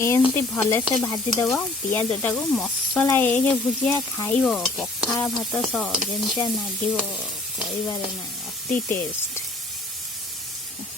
एमती भले से भाजीदेव पिजटा को मसला एक भुजिया खाइब पखाड़ भात सह जमिया नागिब कहबार ना अति टेस्ट।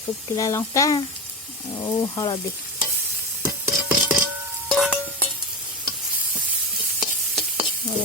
शुखिला लंका और हलदी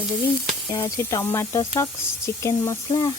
देवी यह अच्छी टमाटो सॉस चिकन मसला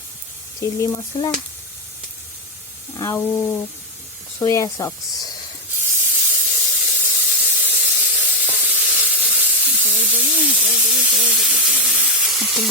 चिली मसला आउ सोया सॉस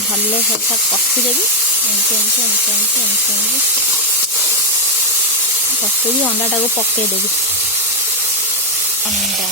भले से कषिदेवी कषि अंडा टाक पकईदेवी अंडा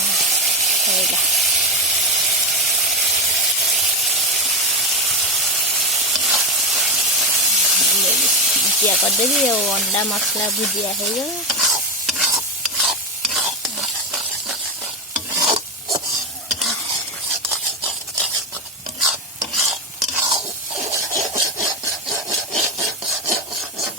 भुजिया करदेवी और अंडा मसला भुजिया हो गया।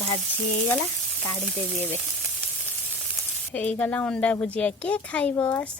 भाजी गला काढ़ी देवी एबे गला अंडा भुजिया किए खाइब आस।